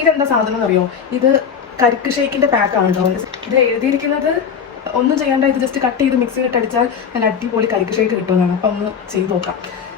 ഇതെന്താ സാധനം എന്നറിയോ? ഇത് കരിക്ക് ഷേക്കിന്റെ പാക്കാണ് കേട്ടോ. ഇത് എഴുതിയിരിക്കുന്നത് ഒന്നും ചെയ്യേണ്ട, ഇത് ജസ്റ്റ് കട്ട് ചെയ്ത് മിക്സിയിലിട്ട് അടിച്ചാൽ നല്ല അടിപൊളി കരിക്ക് ഷേക്ക് കിട്ടുന്നതാണ്. അപ്പം ഒന്ന് ചെയ്ത് നോക്കാം.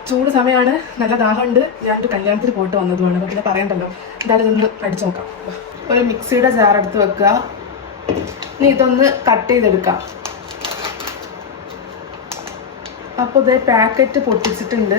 ചൂട് സമയമാണ്, നല്ല ദാഹമുണ്ട്. ഞാനൊരു കല്യാണത്തിന് പോയിട്ട് വന്നതുമാണ്, പക്ഷെ പറയണ്ടല്ലോ. എന്തായാലും ഇതൊന്ന് അടിച്ചു നോക്കാം. ഒരു മിക്സിയുടെ ജാർ എടുത്ത് വെക്കുക. ഇനി ഇതൊന്ന് കട്ട് ചെയ്തെടുക്കാം. അപ്പോൾ ഇതേ പാക്കറ്റ് പൊട്ടിച്ചിട്ടുണ്ട്.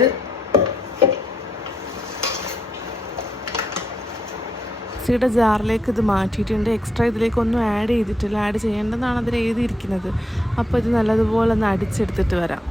മിക്സിയുടെ ജാറിലേക്ക് ഇത് മാറ്റിയിട്ടുണ്ട്. എക്സ്ട്രാ ഇതിലേക്കൊന്നും ആഡ് ചെയ്തിട്ടില്ല. ആഡ് ചെയ്യേണ്ടതാണ് അതിൽ എഴുതിയിരിക്കുന്നത്. അപ്പോൾ ഇത് നല്ലതുപോലെ ഒന്ന് അടിച്ചെടുത്തിട്ട് വരാം.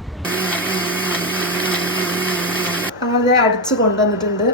അങ്ങനെ അടിച്ച് കൊണ്ടുവന്നിട്ടുണ്ട്.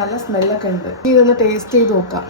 നല്ല സ്മെല്ലൊക്കെ ഉണ്ട്. ഇതൊന്ന് ടേസ്റ്റ് ചെയ്ത് നോക്കാം.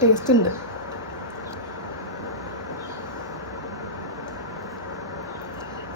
ടേസ്റ്റ് ഉണ്ട്.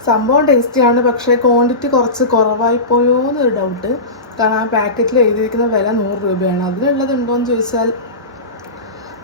സംഭവം ടേസ്റ്റിയാണ്, പക്ഷേ ക്വാണ്ടിറ്റി കുറച്ച് കുറവായിപ്പോയോ എന്നൊരു ഡൗട്ട്. കാരണം ആ പാക്കറ്റിൽ എഴുതിയിരിക്കുന്ന വില 100 രൂപയാണ്. അതിനുള്ളതുണ്ടോയെന്ന് ചോദിച്ചാൽ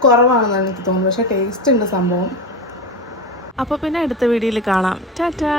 കുറവാണെന്നാണ് എനിക്ക് തോന്നുന്നത്. പക്ഷേ ടേസ്റ്റ് ഉണ്ട് സംഭവം. അപ്പോൾ പിന്നെ അടുത്ത വീഡിയോയിൽ കാണാം. ടാറ്റാ.